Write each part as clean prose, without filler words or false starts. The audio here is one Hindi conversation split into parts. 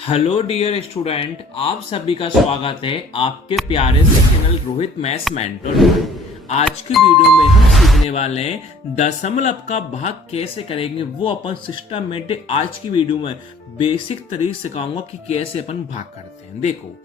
हेलो डियर स्टूडेंट, आप सभी का स्वागत है आपके प्यारे से चैनल रोहित मैथ्स मेंटर में। आज की वीडियो में हम सीखने वाले हैं दशमलव का भाग कैसे करेंगे। वो अपन सिस्टमेटिक आज की वीडियो में बेसिक तरीके सिखाऊंगा कि कैसे अपन भाग करते हैं। देखो,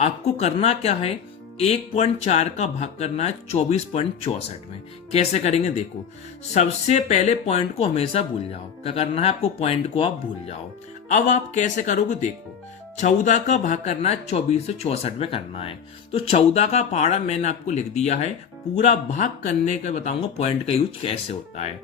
आपको करना क्या है, 1.4 का भाग करना है 24.64 में। कैसे करेंगे देखो, सबसे पहले पॉइंट को हमेशा भूल जाओ। क्या करना है आपको, पॉइंट को आप भूल जाओ। अब आप कैसे करोगे देखो, 14 का भाग करना है 2464 में करना है। तो 14 का पहाड़ा मैंने आपको लिख दिया है, पूरा भाग करने का बताऊंगा पॉइंट का यूज कैसे होता है।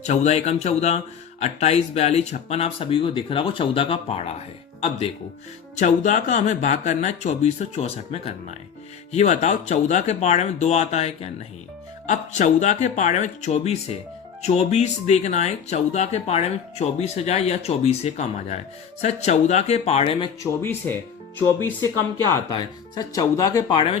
14 एकम 14, 28 42 56 आप सभी को दिख रहा हो 14 का पहाड़ा है। अब देखो, 14 का हमें भाग करना है 2464 में करना है। ये बताओ 14 के पहाड़े में 2 आता है क्या? नहीं। अब 14 के पहाड़े में 24 है, 24 देखना है 14 के पहाड़े में 24 आ जाए या 24 से कम आ जाए। सर 14 के पहाड़े में 24 है, 24 से कम क्या आता है? सर 14 के पहाड़े में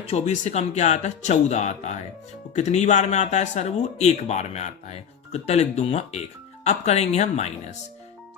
24 से कम क्या आता है? 14 आता है। वो कितनी बार में आता है सर? वो एक बार में आता है। तो कितना लिख दूंगा? 1। अब करेंगे हम माइनस।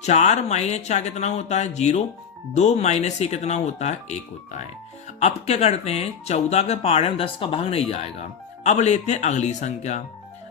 4 माइनस 4 कितना होता है? 0। 2 माइनस 1 कितना होता है? 1 होता है। अब क्या करते हैं, 14 के पहाड़े में 10 का भाग नहीं जाएगा। अब लेते हैं अगली संख्या।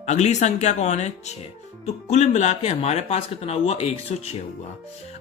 अगली संख्या कौन है? 6। तो कुल मिला के हमारे पास कितना हुआ? 106 हुआ।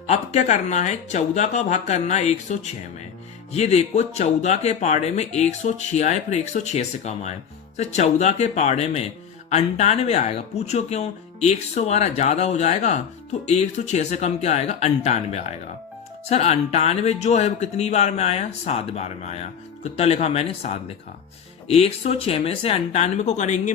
अब क्या करना है, 14 का भाग करना है 106 में। ये देखो 14 के पहाड़े में 106 आए, फिर 106 से कम आए। तो 14 के पहाड़े में 98 आएगा। पूछो क्यों? 112 ज्यादा हो जाएगा, तो 106 से कम क्या आएगा? 98 आएगा। सर 98 जो है वो कितनी बार में आया? 7 बार में आया। कितना लिखा मैंने? 7 लिखा। 106 में से 98 को करेंगे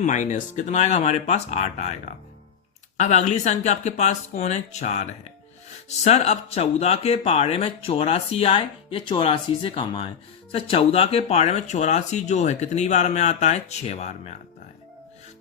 माइनस, कितना आएगा हमारे पास? 8 आएगा। अब अगली संख्या आपके पास कौन है? 4 है। सर अब 14 के पहाड़े में 84 आए या 84 से कम आए? सर 14 के पहाड़े में 84 जो है कितनी बार में आता है? 6 बार में आता है।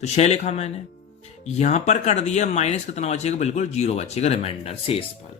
तो 6 लिखा मैंने, यहां पर कर दिया माइनस, कितना बचेगा? बिल्कुल 0 बचेगा, रिमाइंडर शेष फल।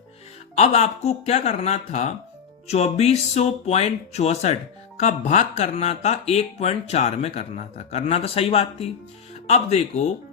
अब आपको क्या करना था, 2464 का भाग करना था 1.4 में करना था सही बात थी। अब देखो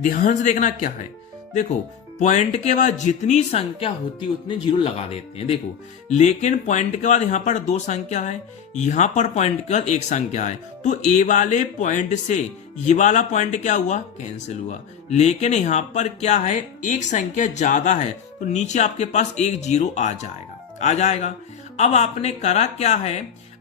ध्यान से देखना क्या है, देखो पॉइंट के बाद जितनी संख्या होती उतने 0 लगा देते हैं। देखो लेकिन पॉइंट के बाद यहां पर 2 संख्या है, यहां पर पॉइंट के बाद 1 संख्या है, तो ए वाले पॉइंट से ये वाला पॉइंट क्या हुआ? कैंसिल हुआ। लेकिन यहां पर क्या है, एक संख्या ज्यादा है, तो नीचे आपके पास एक 0 आ जाएगा। अब आपने करा क्या है,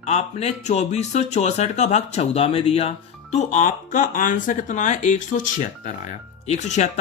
आपने 2464 का भाग 14 में दिया, तो आपका आंसर कितना है? 176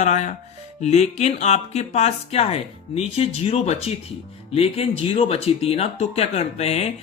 आया। लेकिन आपके पास क्या है, नीचे 0 बची थी, लेकिन 0 बची थी ना, तो क्या करते हैं,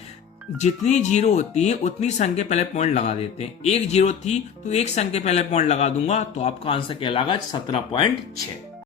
जितनी 0 होती है उतनी संख्या पहले पॉइंट लगा देते हैं। एक 0 थी तो एक संख्या पहले पॉइंट लगा दूंगा, तो आपका आंसर क्या लगा? 17.6।